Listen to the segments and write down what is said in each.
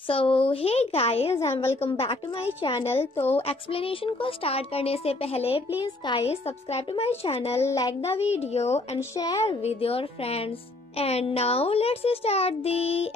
So hey guys and welcome back to my channel. तो explanation को start करने से पहले please guys subscribe to my channel, like the video and share with your friends. And now let's start the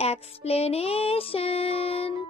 explanation.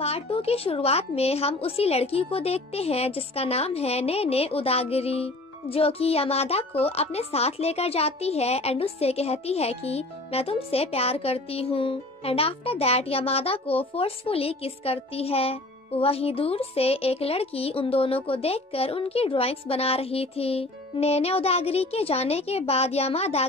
Part 2 की शुरुआत में हम उसी लड़की को देखते हैं जिसका नाम है नेने उदागिरी, जो कि यामादा को अपने साथ लेकर जाती है एंड उससे कहती है कि मैं तुमसे प्यार करती हूँ। एंड आफ्टर दैट यामादा को फोर्सफुली किस करती है। वहीं दूर से एक लड़की उन दोनों को देखकर उनकी ड्राइंग्स बना रही थी। नेने उदागिरी के जाने के बाद यामादा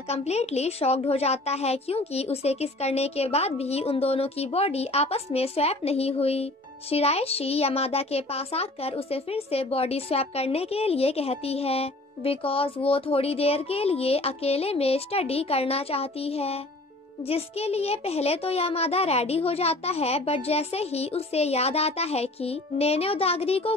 कम्प्लीटली शॉक्ड हो जाता है, क्योंकि उसे किस करने के बाद भी उन दोनों की बॉडी आपस में स्वैप नहीं हुई। शिराइशी यामादा के पास आकर उसे फिर से बॉडी स्वैप करने के लिए कहती है, बिकॉज वो थोड़ी देर के लिए अकेले में स्टडी करना चाहती है। जिसके लिए पहले तो यामादा रेडी हो जाता है, बट जैसे ही उसे याद आता है कि नेने उदागिरी को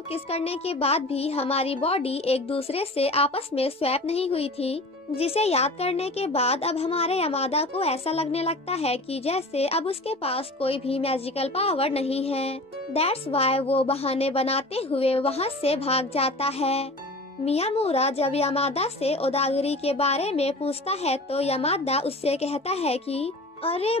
किस करने के बाद भी हमारी बॉडी एक दूसरे से आपस में स्वैप नहीं हुई थी, जिसे याद करने के बाद अब हमारे यामादा को ऐसा लगने लगता है कि जैसे अब उसके पास कोई भी मैजिकल पावर नहीं है। दैट्स वाई वो बहाने बनाते हुए वहाँ से भाग जाता है। मियामुरा जब यामादा से उदागिरी के बारे में पूछता है तो यामादा उससे कहता है कि अरे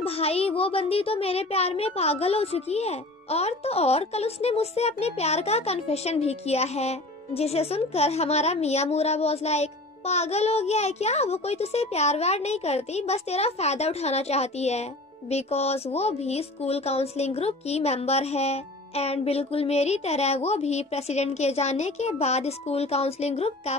भाई, वो बंदी तो मेरे प्यार में पागल हो चुकी है, और तो और कल उसने मुझसे अपने प्यार का कन्फेशन भी किया है। जिसे सुनकर हमारा मियामुरा वाज लाइक, पागल हो गया है क्या? वो कोई तुझसे प्यार व्यार नहीं करती, बस तेरा फायदा उठाना चाहती है, बिकॉज वो भी स्कूल काउंसलिंग ग्रुप की मेंबर है एंड बिल्कुल मेरी तरह वो भी प्रेसिडेंट के जाने के बाद स्कूल काउंसलिंग ग्रुप का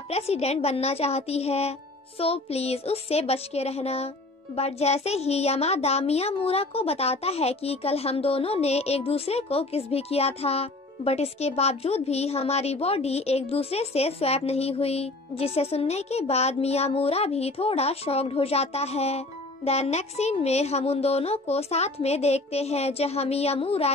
प्रेसिडेंट बनना चाहती है। सो प्लीज उससे बच के रहना। बट जैसे ही यामादा मियामुरा को बताता है कि कल हम दोनों ने एक दूसरे को किस भी किया था, बट इसके बावजूद भी हमारी बॉडी एक दूसरे से स्वैप नहीं हुई, जिसे सुनने के बाद मियामुरा भी थोड़ा शॉक्ड हो जाता है। देन नेक्स्ट सीन में हम उन दोनों को साथ में देखते हैं, जहाँ मियामुरा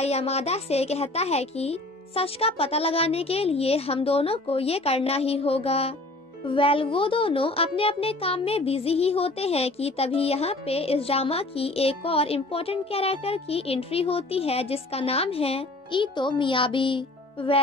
यामादा से कहता है कि सच का पता लगाने के लिए हम दोनों को ये करना ही होगा। वो दोनों अपने अपने काम में बिजी ही होते हैं कि तभी यहाँ पे इस ड्रामा की एक और इम्पोर्टेंट कैरेक्टर की एंट्री होती है, जिसका नाम है ईतो मियाबी।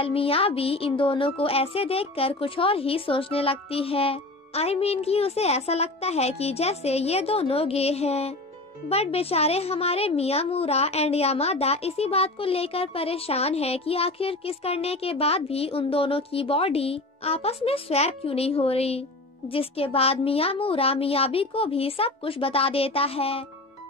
मियाबी इन दोनों को ऐसे देखकर कुछ और ही सोचने लगती है। I mean कि उसे ऐसा लगता है कि जैसे ये दोनों गे हैं। बट बेचारे हमारे मियामुरा एंड यामादा इसी बात को लेकर परेशान है कि आखिर किस करने के बाद भी उन दोनों की बॉडी आपस में स्वैप क्यों नहीं हो रही। जिसके बाद मियामुरा मियाबी को भी सब कुछ बता देता है।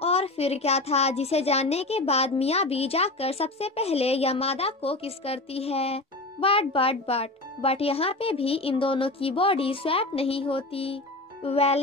और फिर क्या था, जिसे जानने के बाद मियाबी जाकर सबसे पहले यामादा को किस करती है। बट यहाँ पे भी इन दोनों की बॉडी स्वैप नहीं होती।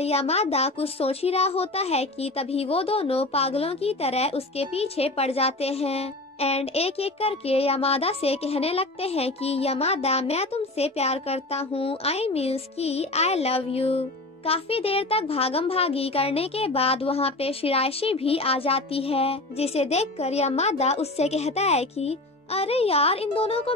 यामादा कुछ सोच ही रहा होता है कि तभी वो दोनों पागलों की तरह उसके पीछे पड़ जाते हैं एंड एक एक करके यामादा से कहने लगते हैं कि यामादा, मैं तुमसे प्यार करता हूँ, आई मीन्स कि आई लव यू। काफी देर तक भागम भागी करने के बाद वहाँ पे शिराइशी भी आ जाती है, जिसे देखकर यामादा उससे कहता है कि अरे यार, इन दोनों को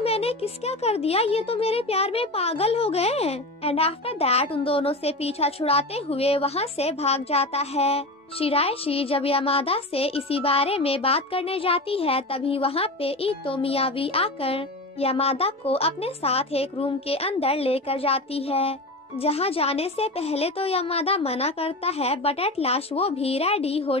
मैंने किस क्या कर दिया, ये तो मेरे प्यार में पागल हो गए हैं। एंड आफ्टर दैट उन दोनों से पीछा छुड़ाते हुए वहाँ से भाग जाता है। शिराइशी जब यामादा से इसी बारे में बात करने जाती है, तभी वहाँ पे ईतो मियाबी आकर यामादा को अपने साथ एक रूम के अंदर लेकर जाती है, जहाँ जाने से पहले तो यामादा मना करता है, बट एट लास्ट वो भी रेडी हो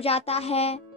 जाता है।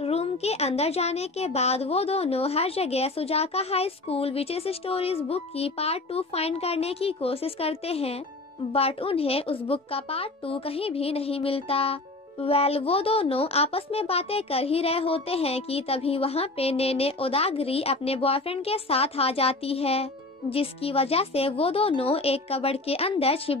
रूम के अंदर जाने के बाद वो दोनों हर जगह सुजाका high school witches stories book की पार्ट 2 फाइंड करने की कोशिश करते हैं, बट उन्हें उस बुक का पार्ट 2 कहीं भी नहीं मिलता। वो दोनों आपस में बातें कर ही रहे होते हैं कि तभी वहाँ पे नेने उदागिरी अपने बॉयफ्रेंड के साथ आ जाती है, जिसकी वजह से वो दोनों एक कबर्ड के अंदर छिप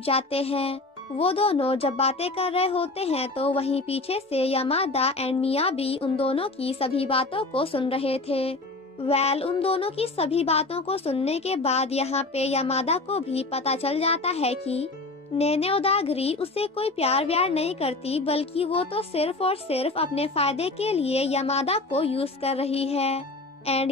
जाते हैं। वो दोनों जब बातें कर रहे होते हैं तो वहीं पीछे से यामादा एंड मियाबी उन दोनों की सभी बातों को सुन रहे थे। उन दोनों की सभी बातों को सुनने के बाद यहाँ पे यामादा को भी पता चल जाता है कि नेने उदागरी उसे कोई प्यार व्यार नहीं करती, बल्कि वो तो सिर्फ और सिर्फ अपने फायदे के लिए यामादा को यूज कर रही है। एंड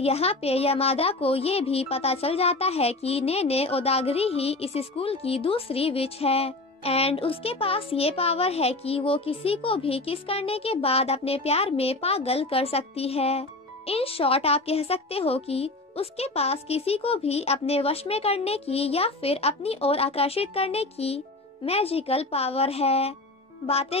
यहाँ पे यामादा को ये भी पता चल जाता है कि नेने उदागरी ही इस स्कूल की दूसरी विच है। एंड उसके पास ये पावर है कि वो किसी को भी किस करने के बाद अपने प्यार में पागल कर सकती है। इन शॉर्ट आप कह सकते हो कि उसके पास किसी को भी अपने वश में करने की या फिर अपनी ओर आकर्षित करने की मैजिकल पावर है। बातें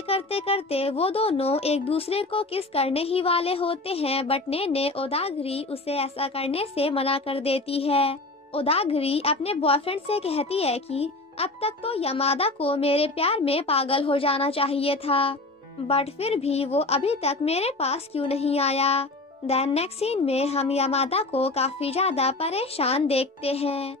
करते करते वो दोनों एक दूसरे को किस करने ही वाले होते हैं, बट नेने उदागरी उसे ऐसा करने से मना कर देती है। उदागरी अपने बॉयफ्रेंड से कहती है कि अब तक तो यामादा को मेरे प्यार में पागल हो जाना चाहिए था, बट फिर भी वो अभी तक मेरे पास क्यों नहीं आया। देन नेक्स्ट सीन में हम यामादा को काफी ज्यादा परेशान देखते हैं,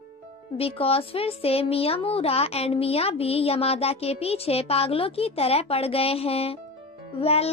बिकॉज फिर से मियामुरा एंड मिया भी यामादा के पीछे पागलों की तरह पड़ गए हैं।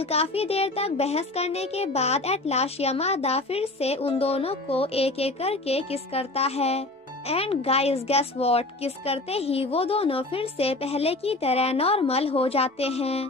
काफी देर तक बहस करने के बाद एट लास्ट यामादा फिर से उन दोनों को एक एक करके किस करता है। एंड गाइस गेस व्हाट, किस करते ही वो दोनों फिर से पहले की तरह नॉर्मल हो जाते हैं।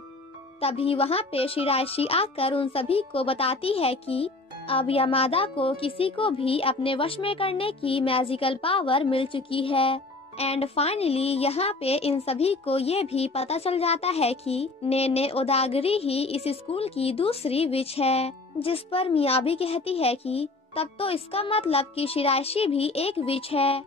तभी वहाँ पे शिराइशी आकर उन सभी को बताती है कि अब यामादा को किसी को भी अपने वश में करने की मैजिकल पावर मिल चुकी है। एंड फाइनली यहाँ पे इन सभी को ये भी पता चल जाता है कि नेने उदागरी ही इस स्कूल की दूसरी विच है, जिस पर मिया भी कहती है कि तब तो इसका मतलब कि शिराइशी भी एक विच है,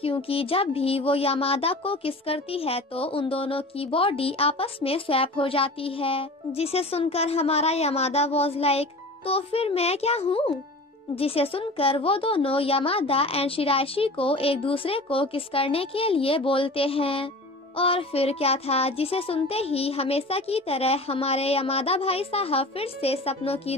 क्योंकि जब भी वो यामादा को किस करती है तो उन दोनों की बॉडी आपस में स्वैप हो जाती है। जिसे सुनकर हमारा यामादा वाज लाइक, तो फिर मैं क्या हूँ। जिसे सुनकर वो दोनों यामादा एंड शिराइशी को एक दूसरे को किस करने के लिए बोलते हैं। और फिर क्या था, जिसे सुनते ही हमेशा की तरह हमारे यामादा भाई साहब फिर से सपनों की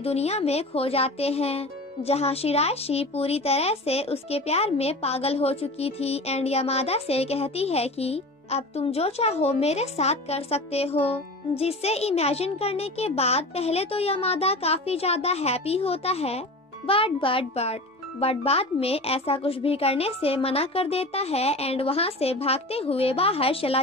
दुनिया में खो जाते हैं, जहाँ शिराइशी पूरी तरह से उसके प्यार में पागल हो चुकी थी। एंड यामादा से कहती है कि अब तुम जो चाहो मेरे साथ कर सकते हो, जिसे इमेजिन करने के बाद पहले तो यामादा काफी ज्यादा हैप्पी होता है, बट बाद में ऐसा कुछ भी करने से मना कर देता है एंड वहाँ से भागते हुए बाहर चला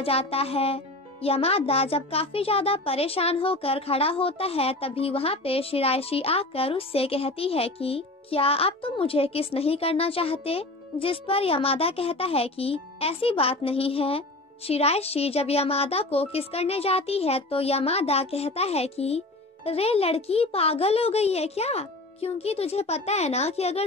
जाता है। यामादा जब काफी ज्यादा परेशान होकर खड़ा होता है, तभी वहाँ पे शिराइशी आकर उससे कहती है कि क्या अब तुम मुझे किस नहीं करना चाहते, जिस पर यामादा कहता है कि ऐसी बात नहीं है। शिराइशी जब यामादा को किस करने जाती है तो यामादा कहता है कि रे लड़की पागल हो गई है क्या, क्योंकि तुझे पता है ना कि अगर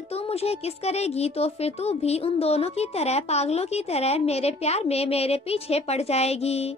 तू मुझे किस करेगी तो फिर तू भी उन दोनों की तरह पागलों की तरह मेरे प्यार में मेरे पीछे पड़ जाएगी।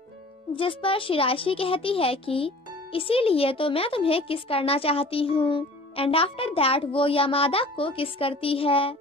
जिस पर शिराइशी कहती है कि इसीलिए तो मैं तुम्हें किस करना चाहती हूँ। एंड आफ्टर दैट वो यामादा को किस करती है।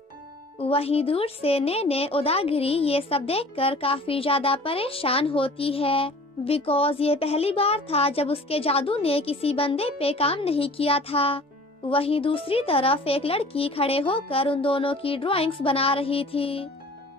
वहीं दूर से नेने उदागरी ये सब देखकर काफी ज्यादा परेशान होती है, बिकॉज ये पहली बार था जब उसके जादू ने किसी बंदे पे काम नहीं किया था। वहीं दूसरी तरफ एक लड़की खड़े होकर उन दोनों की ड्राइंग्स बना रही थी।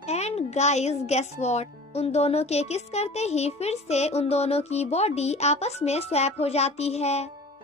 एंड गाइस गेस व्हाट, उन दोनों के किस करते ही फिर से उन दोनों की बॉडी आपस में स्वैप हो जाती है।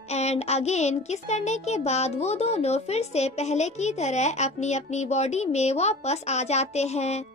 एंड अगेन किस करने के बाद वो दोनों फिर से पहले की तरह अपनी अपनी बॉडी में वापस आ जाते हैं।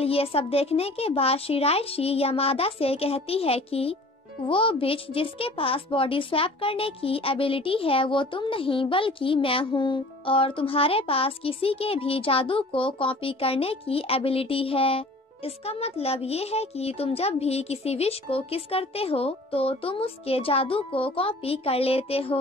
ये सब देखने के बाद शिराइशी यामादा से कहती है कि वो बिच जिसके पास बॉडी स्वैप करने की एबिलिटी है वो तुम नहीं बल्कि मैं हूँ, और तुम्हारे पास किसी के भी जादू को कॉपी करने की एबिलिटी है। इसका मतलब ये है कि तुम जब भी किसी विश को किस करते हो तो तुम उसके जादू को कॉपी कर लेते हो।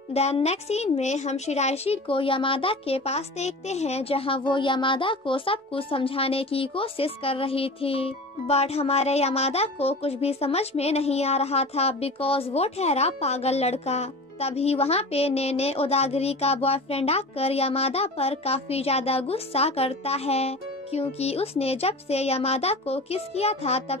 देन नेक्स्ट सीन में हम शिराइशी को यामादा के पास देखते हैं, जहां वो यामादा को सब कुछ समझाने की कोशिश कर रही थी, बट हमारे यामादा को कुछ भी समझ में नहीं आ रहा था, बिकॉज वो ठहरा पागल लड़का। तभी वहाँ पे नेने उदागरी का बॉयफ्रेंड आकर यामादा पर काफी ज्यादा गुस्सा करता है, क्योंकि उसने जब से यामादा को किस किया था तब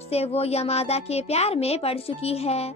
से वो यामादा के प्यार में पड़ चुकी है।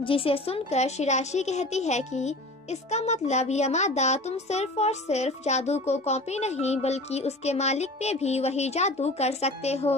जिसे सुनकर शिराइशी कहती है कि इसका मतलब यामादा तुम सिर्फ और सिर्फ जादू को कॉपी नहीं बल्कि उसके मालिक पे भी वही जादू कर सकते हो,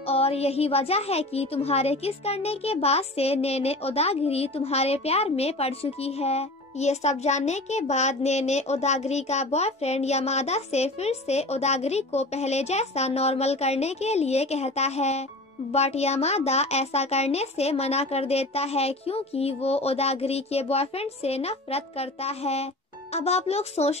और यही वजह है कि तुम्हारे किस करने के बाद से नेने उदागरी तुम्हारे प्यार में पड़ चुकी है। ये सब जानने के बाद नेने उदागरी का बॉयफ्रेंड यामादा से फिर से उदागरी को पहले जैसा नॉर्मल करने के लिए कहता है। बट यामादा ऐसा करने से मना कर देता है क्योंकि वो ओदागिरी के बॉयफ्रेंड से नफरत करता है। अब आप लोग सोच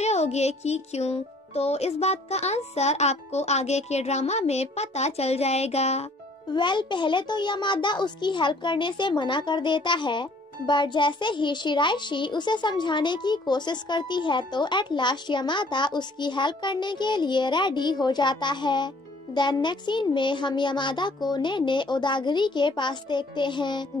रहे होंगे कि क्यों, तो इस बात का आंसर आपको आगे के ड्रामा में पता चल जाएगा। पहले तो यामादा उसकी हेल्प करने से मना कर देता है, बट जैसे ही शिराइशी उसे समझाने की कोशिश करती है तो एट लास्ट यामादा उसकी हेल्प करने के लिए रेडी हो जाता है। देन नेक्स्ट सीन में हम यामादा को नेने ओदागिरी के पास देखते हैं,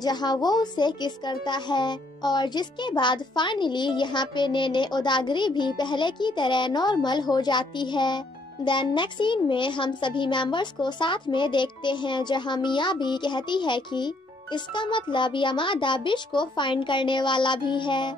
जहां वो उसे किस करता है और जिसके बाद फाइनली यहाँ पे नेने ओदागिरी भी पहले की तरह नॉर्मल हो जाती है। देन नेक्स्ट सीन में हम सभी मेंबर्स को साथ में देखते हैं, जहां मिया भी कहती है कि इसका मतलब यामादा विश को फाइंड करने वाला भी है,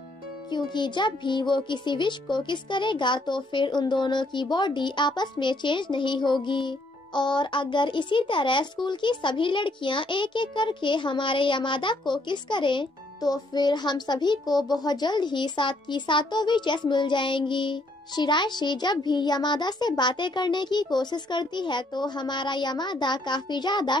क्योंकि जब भी वो किसी विश को किस करेगा तो फिर उन दोनों की बॉडी आपस में चेंज नहीं होगी। और अगर इसी तरह स्कूल की सभी लड़कियां एक एक करके हमारे यामादा को किस करें तो फिर हम सभी को बहुत जल्द ही साथ की सातों विशेस मिल जाएंगी। शिराइशी जब भी यामादा से बातें करने की कोशिश करती है तो हमारा यामादा काफी ज्यादा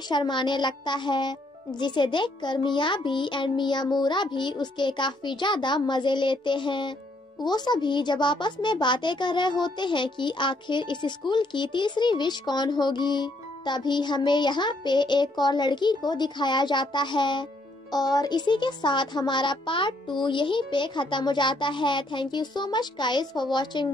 शर्माने लगता है, जिसे देखकर मियाबी एंड मियामूरा भी उसके काफी ज्यादा मजे लेते हैं। वो सभी जब आपस में बातें कर रहे होते हैं कि आखिर इस स्कूल की तीसरी विश कौन होगी, तभी हमें यहाँ पे एक और लड़की को दिखाया जाता है। और इसी के साथ हमारा पार्ट 2 यहीं पे खत्म हो जाता है। Thank you so much guys for watching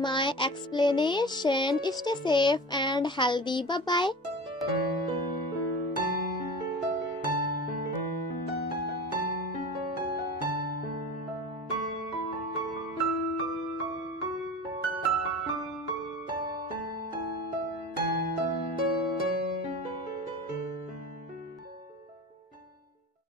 my explanation. Stay safe and healthy. Bye bye.